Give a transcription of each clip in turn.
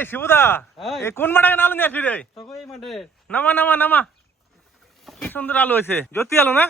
এই শিবুদা, এই কোন মাঠে আলু নিয়ে আসলি রে? নামা নামা নামা, কি সুন্দর আলু হয়েছে, জ্যোতি আলু না?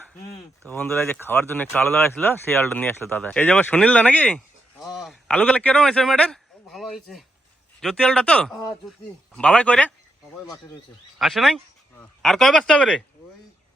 তো বন্ধুরা যে খাওয়ার জন্য একটু আলু লাগাইছিল, সেই আলুটা নিয়ে আসলো দাদা। এই যে আবার সুনীল দা নাকি? আলুগুলো কেরম হয়েছে ম্যাডাম? ভালো হয়েছে। জ্যোতি আলুটা তো? বাবাই কই রে? আসে নাই? আর কয় বস্তা হবে রে?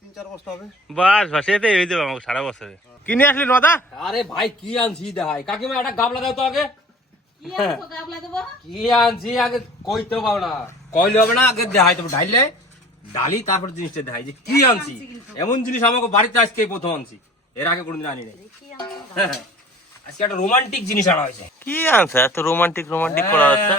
3-4 বস্তা হবে। বাস বাস, এতে হয়ে যাবে আমাকে সারা বছরে। কি নিয়ে আসলি নদা? আরে ভাই কি আনছি দেখাই, কাকিমা একটা গাবলা দাও তো আগে। কি আনছি আগে কইতে পাও না, কইলে হবে না, আগে দেখাই তো ঢাইলে ডালি, তারপর জিনিসটা দেখাই যে কি আনছি। এমন জিনিস আমাকে বাড়িতে আজকে প্রথম আনছি, এর আগে কোনোদিন আনি নাই। আজকে একটা রোমান্টিক জিনিস আনা হয়েছে। কি আনছে এত রোমান্টিক রোমান্টিক করা হচ্ছে?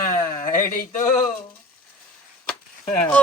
এটাই তো। ও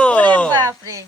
বাপরে,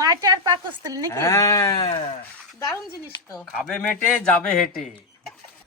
মাটার পাকস্থলী নাকি? হ্যাঁ, দারুণ জিনিস তো। খাবে মেটে যাবে হেঁটে।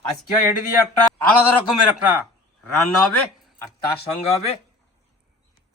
আজকে এটা দিয়ে একটা আলাদা রকমের একটা রান্না হবে, আর তার সঙ্গে হবে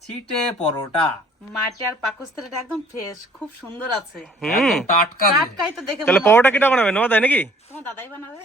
ছিটে পরোটা। মাটার পাকস্থলীটা একদম ফ্রেশ, খুব সুন্দর আছে। একদম টাটকা। টাটকাই তো দেখে। তাহলে পরোটা কিটা বানাবে নদা নাকি? তোমার দাদাই বানাবে।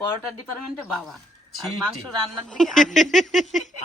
পরোটার ডিপার্টমেন্টে বাবা, আর ছিটে। মাংস রান্নার দিকে আমি।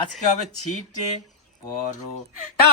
আজকে হবে ছিটে পরোটা।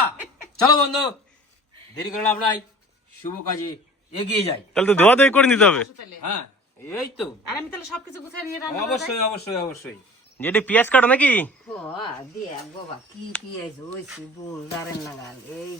চলো বন্ধু, দেরি করে লাভ নাই, শুভ কাজে এগিয়ে যাই। তাহলে তো ধোয়া ধোয়ি করে নিতে হবে। হ্যাঁ এই তো, আর আমি তাহলে সবকিছু গুছিয়ে নিয়ে রান্না করব। অবশ্যই অবশ্যই অবশ্যই। যেটি পেঁয়াজ কাটা নাকি? কি পিঁয়াজ হয়েছে বুলদারের নাগাল, এই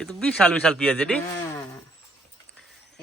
এ তো বিশাল বিশাল পেঁয়াজ এটি।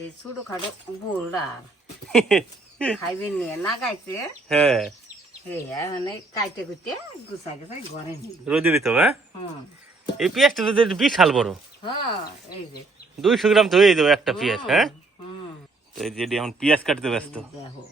এই ছোট খাটো বুলদার খাইবে নিয়ে না গাইছে। হ্যাঁ, মানে কাইতে কুইতে গুছাই গুছাই ঘরে নিবি। রোদে দিতে হবে। এই পেঁয়াজটা তো বিশাল বড়, এই যে 200 গ্রাম তো হয়ে যাবে একটা পেঁয়াজ। হ্যাঁ, তো এই যেটি এখন পেঁয়াজ কাটতে ব্যস্ত। দেখো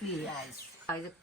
পিঁয়াজ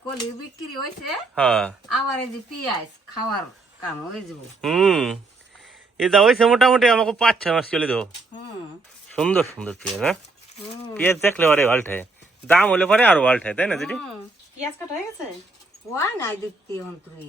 কলি বিক্রি হয়েছে, হ্যাঁ, আবার এই যে পিঁয়াজ খাওয়ার কাম হয়ে যাবো। এই যা হয়েছে মোটামুটি আমাকে 5-6 মাস চলে দেবো। হুম সুন্দর সুন্দর পেঁয়াজ। হ্যাঁ, পেঁয়াজ দেখলে পরে ভালটায়, দাম হলে পরে আরো ভালটায়, তাই না যেটি? পেঁয়াজ কাটা হয়ে গেছে? ওয়া নাই দেখতে তুই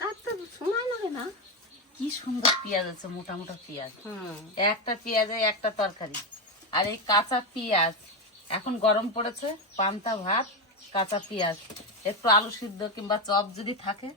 কাটতে শোনা লাগে না। কি সুন্দর পেঁয়াজ আছে, মোটা মোটা পেঁয়াজ। একটা পেঁয়াজে একটা তরকারি। আর এই কাঁচা পেঁয়াজ, এখন গরম পড়েছে, পান্তা ভাত, কাঁচা পেঁয়াজ, একটু আলু সিদ্ধ কিংবা চপ যদি থাকে,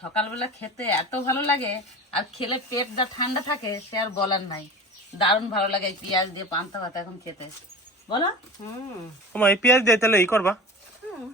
সকালবেলা খেতে এত ভালো লাগে। আর খেলে পেটটা ঠান্ডা থাকে, সে আর বলার নাই। দারুণ ভালো লাগে এই পেঁয়াজ দিয়ে পান্তা ভাত এখন খেতে, বলো? এই পেঁয়াজ দিয়ে তাহলে এই করবা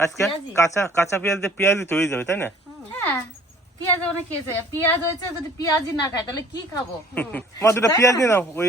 আজকে? কাঁচা কাঁচা পেঁয়াজ দিয়ে পেঁয়াজ দিতে হয়ে যাবে, তাই না? হ্যাঁ, পেঁয়াজ অনেক খেয়েছে। পেঁয়াজ হয়েছে, যদি পেঁয়াজই না খায় তাহলে কি খাবো? তোমার দুটো পেঁয়াজ নিয়ে নাও, ওই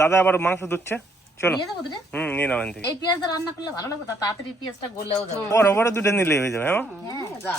দাদা আবার মাংস দুচ্ছে। চলো, নিয়ে যাবো দুটো। নিয়ে নাও এখান থেকে। এই পেঁয়াজটা রান্না করলে ভালো লাগবে, তাড়াতাড়ি পেঁয়াজটা গলেও যাবে। বড় বড় দুটো নিলে হয়ে যাবে। হ্যাঁ, যা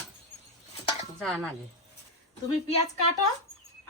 যা না গে তুমি পেঁয়াজ কাটো,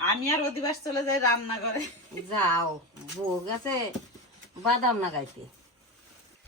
আমি আর অধিবাস চলে যাই রান্না করে। যাও, বউ গেছে বাদাম লাগাইতে।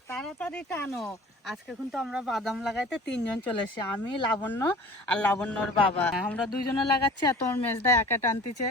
তাড়াতাড়ি টানো, আজকে কিন্তু আমরা বাদাম লাগাইতে 3 জন চলে এসেছি। আমি, লাবণ্য আর লাবণ্যর বাবা, আমরা 2 জনে লাগাচ্ছি। আর তোমার মেজদা একা টানতিছে।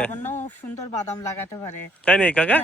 লাবণ্য সুন্দর বাদাম লাগাতে পারে, তাই নেই কাকা?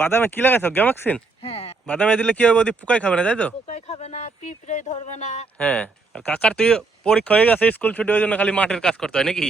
বাদামে কি লাগাইছো? গ্যামাক্সিন? হ্যাঁ। বাদামে দিলে কি হবে? পোকাই খাবে না, তাই তো? পোকাই খাবে না, পিঁপড়ে ধরবে না। হ্যাঁ, আর কাকার তো পরীক্ষা হয়ে গেছে, স্কুল ছুটি, ওই জন্য খালি মাঠের কাজ করতে হয় নাকি?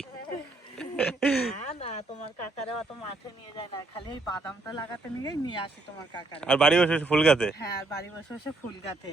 না না, তোমার কাকারে অত মাঠে নিয়ে যায় না, খালি এই বাদামটা লাগাতে নিয়ে আসি তোমার কাকারে। আর বাড়ি বসে ফুল গাছে? হ্যাঁ, আর বাড়ি বসে বসে ফুল গাছে।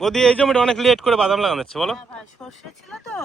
ওদি এই জমিটা অনেক লেট করে বাদাম লাগানো হচ্ছে, বলো? ভাই, সর্ষে ছিল তো,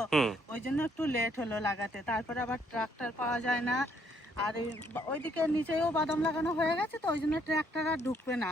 ওই জন্য একটু লেট হলো লাগাতে। তারপরে আবার ট্রাক্টর পাওয়া যায় না। আর ওইদিকে নিচেও বাদাম লাগানো হয়ে গেছে, তো ওই জন্য ট্রাক্টর আর ঢুকবে না।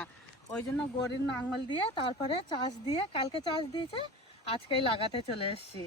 ওই জন্য গরুর নাঙ্গল দিয়ে, তারপরে চাষ দিয়ে, কালকে চাষ দিয়েছে, আজকেই লাগাতে চলে এসেছি।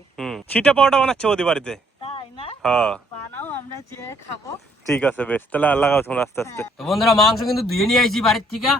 ছিটা পাউডার বানাচ্ছে ওদি বাড়িতে, তাই না? হ্যাঁ, বানাও, আমরা যে খাবো। ঠিক আছে, বেশ, তাহলে আর লাগাও তোমরা আস্তে আস্তে। তো বন্ধুরা, মাংস কিন্তু ধুয়ে নিয়ে আইছি বাড়ির থেকে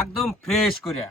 একদম ফ্রেশ করে।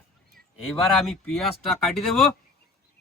এইবার আমি পেঁয়াজটা কাটি দেবো,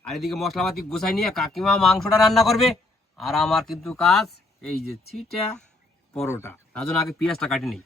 আর এদিকে মশলাপাতি গোছাই নিয়ে কাকিমা মাংসটা রান্না করবে। আর আমার কিন্তু কাজ এই যে ছিটা পরোটা, তার জন্য আগে পেঁয়াজটা কাটি নেই।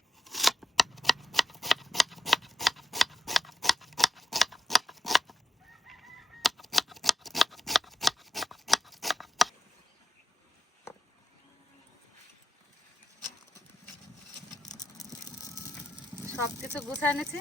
সবকিছু গুছাই নিয়েছি,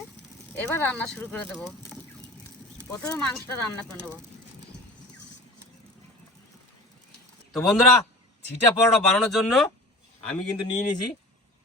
এবার রান্না শুরু করে দেবো। প্রথমে মাংসটা রান্না করে নেবো। তো বন্ধুরা, ছিটা পরোটা বানানোর জন্য আমি কিন্তু নিয়ে নিয়েছি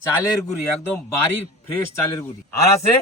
চালের গুঁড়ি, একদম বাড়ির ফ্রেশ চালের গুঁড়ি। আর আছে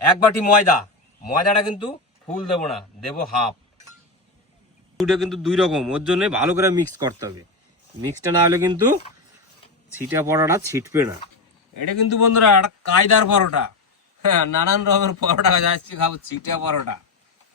1 বাটি ময়দা। ময়দাটা কিন্তু ফুল দেবো না, দেবো হাফ। দুটো কিন্তু দুই রকম, ওর জন্য ভালো করে মিক্স করতে হবে। মিক্সটা না হলে কিন্তু ছিটা পরোটা ছিটবে না। এটা কিন্তু বন্ধুরা একটা কায়দার পরোটা। হ্যাঁ, নানান রকমের পরোটা যাচ্ছি খাবো, ছিটা পরোটা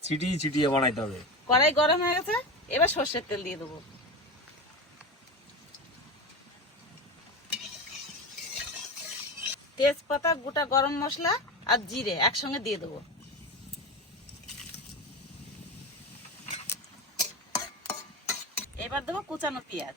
ছিটিয়ে ছিটিয়ে বানাইতে হবে। কড়াই গরম হয়ে গেছে, এবার সর্ষের তেল দিয়ে দেবো। তেজপাতা, গোটা গরম মশলা আর জিরে একসঙ্গে দিয়ে দেবো। এবার দেবো কুচানো পেঁয়াজ।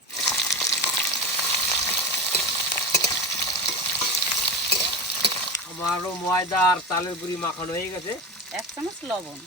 আমারও ময়দা আর চালের গুঁড়ি মাখানো হয়ে গেছে। 1 চামচ লবণ।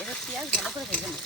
এবার পেঁয়াজ ভালো করে ভেজে নেব।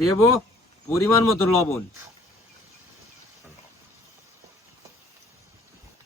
দেব পরিমাণ মতো লবণ।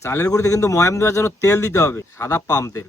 চালের গুঁড়িতে কিন্তু ময়াম দেওয়ার জন্য তেল দিতে হবে, সাদা পাম তেল।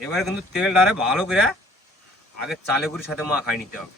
এবারে কিন্তু তেলটারে ভালো করে আগে চালের গুঁড়ির সাথে মাখাই নিতে হবে,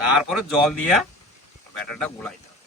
তারপরে জল দিয়ে ব্যাটারটা গোলাইতে হবে।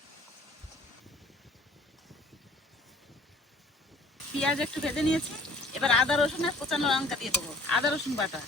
পেঁয়াজ একটু ভেজে নিয়েছি, এবার আদা রসুন আর কুচানো লঙ্কা দিয়ে দেবো। আদা রসুন বাটা,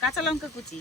কাঁচা লঙ্কা কুচি,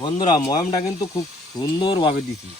বন্ধুরা ময়ামটা কিন্তু খুব সুন্দরভাবে দিছি,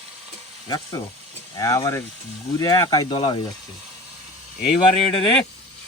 দেখছো? এবারে গুড়ে একাই দলা হয়ে যাচ্ছে। এইবারে এটারে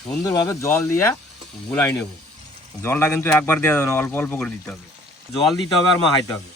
সুন্দরভাবে জল দিয়া গুলাই নেব। জলটা কিন্তু একবার দেওয়া যাবে না, অল্প অল্প করে দিতে হবে। জল দিতে হবে আর মাখাইতে হবে,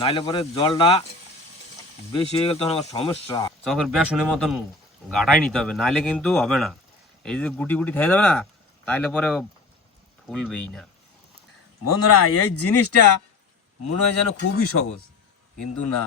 নাইলে পরে জলটা বেশি হয়ে গেলে তখন আবার সমস্যা। চপের বেসনের মতন গাটাই নিতে হবে, নাইলে কিন্তু হবে না। এই যে গুটি গুটি থেকে যাবে না, তাইলে পরে ফুলবেই না। বন্ধুরা এই জিনিসটা মনে হয় যেন খুবই সহজ, কিন্তু না,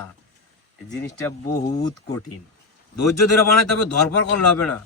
এই জিনিসটা বহুত কঠিন। ধৈর্য ধরে বানাইতে হবে, ধরপর করলে হবে না,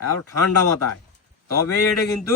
আর ঠান্ডা মাথায়, তবে এটা কিন্তু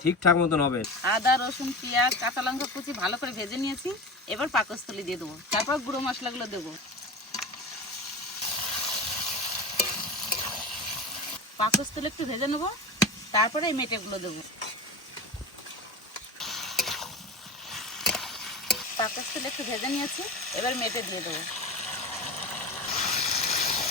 ঠিকঠাক মতন হবে। আদা রসুন পেঁয়াজ কাঁচা লঙ্কা কুচি ভালো করে ভেজে নিয়েছি। এবার পাকস্থলী দিয়ে দেবো, তারপর গুঁড়ো মশলাগুলো দেবো। পাকস্থলী একটু ভেজে নেবো, তারপরে এই মেটেগুলো দেবো। পাকস্থলী একটু ভেজে নিয়েছি, এবার মেটে দিয়ে দেবো।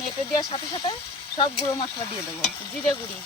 মেটে দেওয়ার সাথে সাথে সব গুঁড়ো মশলা দিয়ে দেবো। জিরে গুঁড়ি,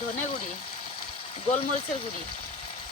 ধনে গুঁড়ি, গোলমরিচের গুঁড়ি,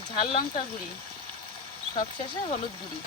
ঝাল লঙ্কার গুঁড়ি, সব শেষে হলুদ গুঁড়ি।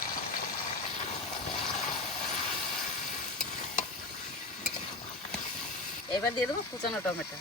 এবার দিয়ে দেবো কুচানো টমেটো।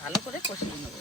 ভালো করে কষিয়ে নেবো।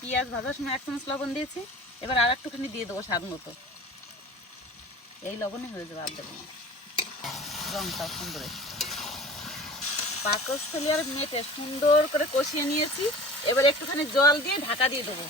পেঁয়াজ ভাজার সময় 1 চামচ লবণ দিয়েছি, এবার আর একটুখানি দিয়ে দেবো স্বাদ মতো। এই লবণে হয়ে যাবে, আর দেবো না। রংটা সুন্দর। পাকস্থলী আর মেটে সুন্দর করে কষিয়ে নিয়েছি, এবার একটুখানি জল দিয়ে ঢাকা দিয়ে দেবো।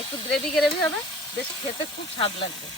একটু গ্রেভি গ্রেভি হবে, বেশ খেতে খুব স্বাদ লাগবে।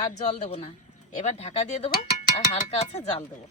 আর জল দেবো না, এবার ঢাকা দিয়ে দেবো আর হালকা আছে জাল দেবো।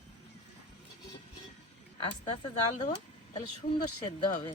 আস্তে আস্তে জাল দেবো, তাহলে সুন্দর সেদ্ধ হবে।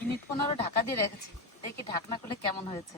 মিনিট 15 ঢাকা দিয়ে রেখেছি, দেখি ঢাকনা খুলে কেমন হয়েছে।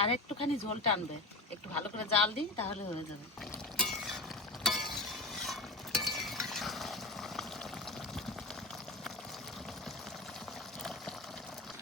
আর একটুখানি ঝোল টানবে, একটু ভালো করে জাল দিই, তাহলে হয়ে যাবে।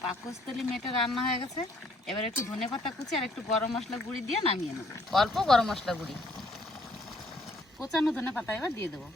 পাকস্থলী মেটে রান্না হয়ে গেছে, এবার একটু ধনেপাতা কুচি আর একটু গরম মশলা গুঁড়ি দিয়ে নামিয়ে নেব। অল্প গরম মশলা গুঁড়ি, কোচানো ধনেপাতা এবার দিয়ে দেবো।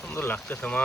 সুন্দর লাগতেছে মা।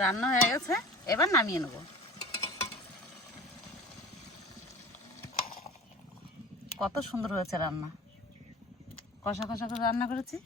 রান্না হয়ে গেছে, এবার নামিয়ে নেব। কত সুন্দর হয়েছে রান্না, কষা কষা করে রান্না করেছি।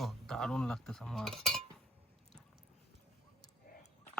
ও দারুণ লাগতেছে আমার।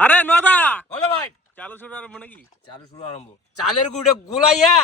আরে নদা বলে ভাই, চালু শুরু আরম্ভ নাকি? চালু শুরু আরম্ভ। চালের গুঁড়ো গুলাইয়া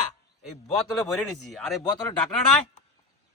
এই বোতলে ভরে নিছি, আর এই বোতলের ঢাকনাটায়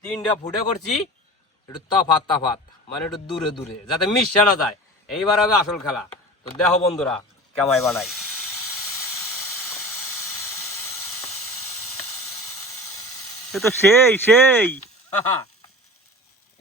3টা ফুটে করছি, একটু তফাত তফাত, মানে একটু দূরে দূরে, যাতে মিশে না যায়। এইবার হবে আসল খেলা। তো দেখো বন্ধুরা কেমাই বানাই। এ তো সেই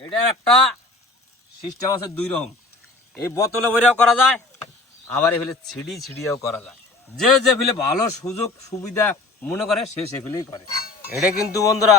এটা একটা সিস্টেম আছে 2 রকম। এই বোতলে ভরেও করা যায়, আবার এগুলো ছিড়িয়েও করা যায়। যে যে ফেলে ভালো সুযোগ সুবিধা মনে করে সে সে ফেলেই করে। এটা কিন্তু বন্ধুরা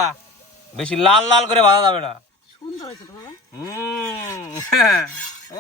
বেশি লাল লাল করে ভাজা যাবে না। সুন্দর হয়েছে তো বাবা।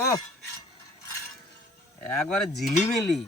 ও একবারে ঝিলিমিলি।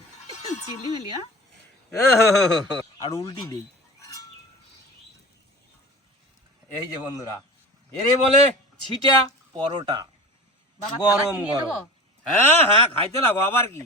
ঝিলিমিলি। আর উল্টি দেই। এই যে বন্ধুরা, এরে বলে ছিটা পরোটা, বাবা গরম নিয়ে গরম। দেবো? হ্যাঁ হ্যাঁ, খাইতে লাগো আবার কি।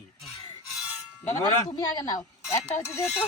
বাবা তাহলে তুমি আগে নাও, একটা হচ্ছে যেহেতু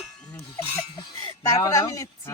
তারপরে আমি নিচ্ছি।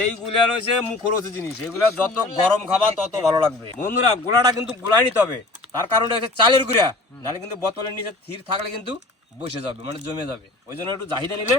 এইগুলা রয়েছে মুখরোচক জিনিস, এগুলা যত গরম খাবা তত ভালো লাগবে। বন্ধুরা গোলাটা কিন্তু গোলাই নিতে হবে, তার কারণটা হচ্ছে চালের গুঁড়া, নাহলে কিন্তু বোতলের নিচে স্থির থাকলে কিন্তু বসে যাবে, মানে জমে যাবে। ওই জন্য একটু চাহিদা নিলে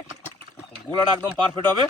গোলাটা একদম পারফেক্ট হবে।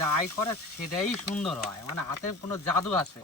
যাই করে সেটাই সুন্দর হয়, মানে হাতে কোনো জাদু আছে।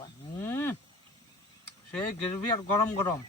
সে গ্রেভি আর গরম গরম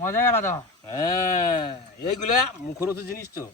মজাই আলাদা। হ্যাঁ, এইগুলা মুখরোচক জিনিস তো,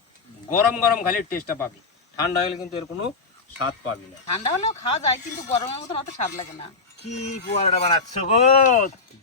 গরম গরম খালি টেস্টটা পাবি, ঠান্ডা হলে কিন্তু এর কোনো স্বাদ পাবি না। ঠান্ডা হলেও খাওয়া যায়, কিন্তু গরমের মতন অত স্বাদ লাগে না। কি পোয়াটা বানাচ্ছ গো?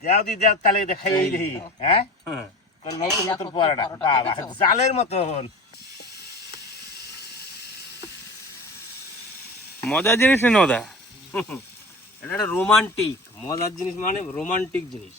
দাও দি দাও, তাহলে দেখাই দেখি। হ্যাঁ হ্যাঁ, নতুন এই নতুন দেখো পোয়াটা, পরোটা বাবা দেখেছো? জালের মতন মজার জিনিস নদা। এটা একটা রোমান্টিক মজার জিনিস, মানে রোমান্টিক জিনিস।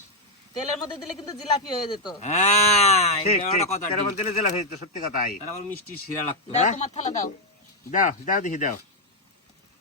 তেলের মধ্যে দিলে কিন্তু জিলাপি হয়ে যেত। হ্যাঁ, ঠিক এটা ঠিক একটা কথা। তেলের মধ্যে জেলা হইতো, সত্যি কথাই। তার আবার মিষ্টি শিরা লাগতো। দাও তোমার থালা দাও। দাও দাও দেখি দাও।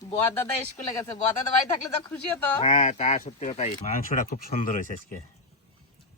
বড় দাদা স্কুলে গেছে, বড় দাদা বাড়ি থাকলে যা খুশি হতো। হ্যাঁ তা সত্যি কথাই। মাংসটা খুব সুন্দর হয়েছে আজকে।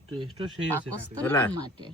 টেস্টও সেই আছে। বুঝলা? মাঠে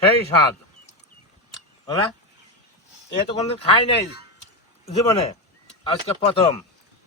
সেই স্বাদ। বুঝলা? এ তো কোনদিন খাই নাই জীবনে, আজকে প্রথম।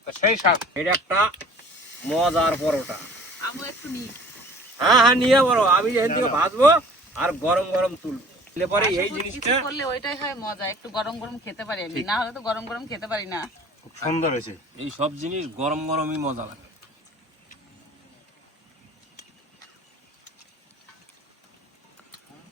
তো সেই স্বাদ। এটা একটা মজার পরোটা। আমু একটু নি। হ্যাঁ হ্যাঁ, নিয়ে বলো, আমি এখান থেকে ভাজবো আর গরম গরম তুলবো। পরে এই কিছু জিনিসটা করলে ওইটাই হয় মজা, একটু গরম গরম খেতে পারি আমি, না হলে তো গরম গরম খেতে পারি না। খুব সুন্দর হয়েছে। এই সব জিনিস গরম গরমই মজা লাগে।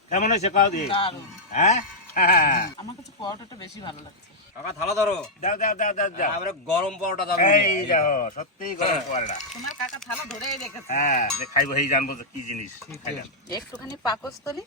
কেমন হয়েছে কাউ দিয়ে? দারুণ। হ্যাঁ হ্যাঁ। আমার কাছে পরোটাটা বেশি ভালো লাগছে। কাকা থালা ধরো, দাও দাও দাও দাও দাও। আমরা গরম পরোটা যাবো। এই দেখো সত্যি গরম পোয়াটা। তোমার কাকা থালা ধরেই রেখেছে। হ্যাঁ, যে খাইবো এই জানবো যে কি জিনিস খাইলাম। একটুখানি পাকস্থলী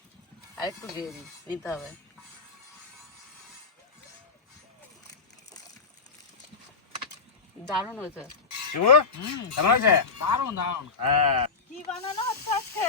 আর একটু গ্রেভি নিতে হবে। দারুণ হয়েছে। শিবু কেমন হয়েছে? দারুণ দারুণ। হ্যাঁ। কি বানানো হচ্ছে আজকে?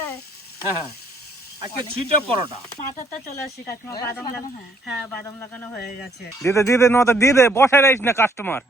আজকে ছিটা পরোটা। মাথাটা চলে আসি কাকিমা, বাদাম লাগানো। হ্যাঁ, বাদাম লাগানো হয়ে গেছে। দিদে দিদে নটা দিদে বসাই রাইস না কাস্টমার।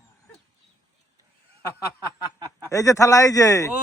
এই যে থালা, এই যে ও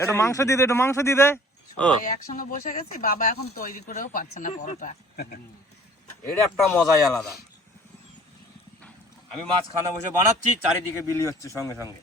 একটু মাংস দিদে, একটু মাংস দিদে। ও সবাই একসঙ্গে বসে গেছি, বাবা এখন তৈরি করেও পারছে না পরোটা। এটা একটা মজাই আলাদা। আমি মাঝখানে বসে বানাচ্ছি, চারিদিকে বিলি হচ্ছে সঙ্গে সঙ্গে।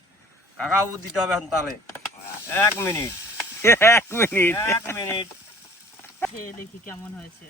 কাকাবু দিতে হবে এখন তাহলে। 1 মিনিট 1 মিনিট। 1 মিনিট। খেয়ে দেখি কেমন হয়েছে।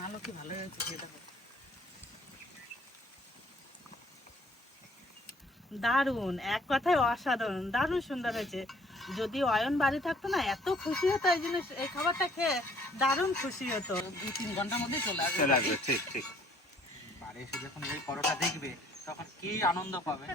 ভালো কি ভালো হয়েছে খেতে হবে। দারুণ, এক কথায় অসাধারণ, দারুণ সুন্দর হয়েছে। যদি অয়ন বাড়ি থাকতো না, এত খুশি হতো এই জিনিস, এই খাবারটা খেয়ে দারুণ খুশি হতো। 2-3 ঘন্টার মধ্যে চলে আসবে। চলে আসবে, ঠিক ঠিক। বাড়ি এসে যখন এই পরোটা দেখবে তখন কি আনন্দ পাবে।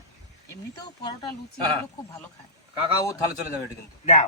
এমনিতেও পরোটা লুচি এগুলো খুব ভালো খায়। কাকাবু তাহলে চলে যাবে এটা কিন্তু। দাও।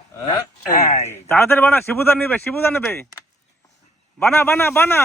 হ্যাঁ, এই, তাড়াতাড়ি বানা, শিবুদা নেবে, শিবুদা নেবে। বানা বানা বানা।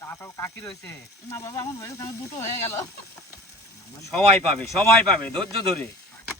তারপর কাকি রয়েছে। না বাবা, আমার হয়ে গেছে, আমার দুটো হয়ে গেল। সবাই পাবে ধৈর্য ধরে।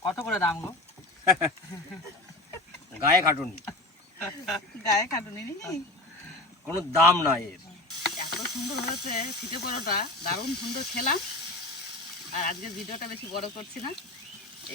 কত করে দাম গো? গায়ে খাটুনি, গায়ে কাটুনি নি। কোনো দাম নাই এর। এত সুন্দর হয়েছে ছিটে পরোটা, দারুণ সুন্দর খেলাম। আর আজকের ভিডিওটা বেশি বড় করছি না,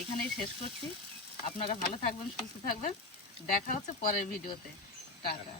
এখানেই শেষ করছি। আপনারা ভালো থাকবেন, সুস্থ থাকবেন। দেখা হচ্ছে পরের ভিডিওতে। টাটা।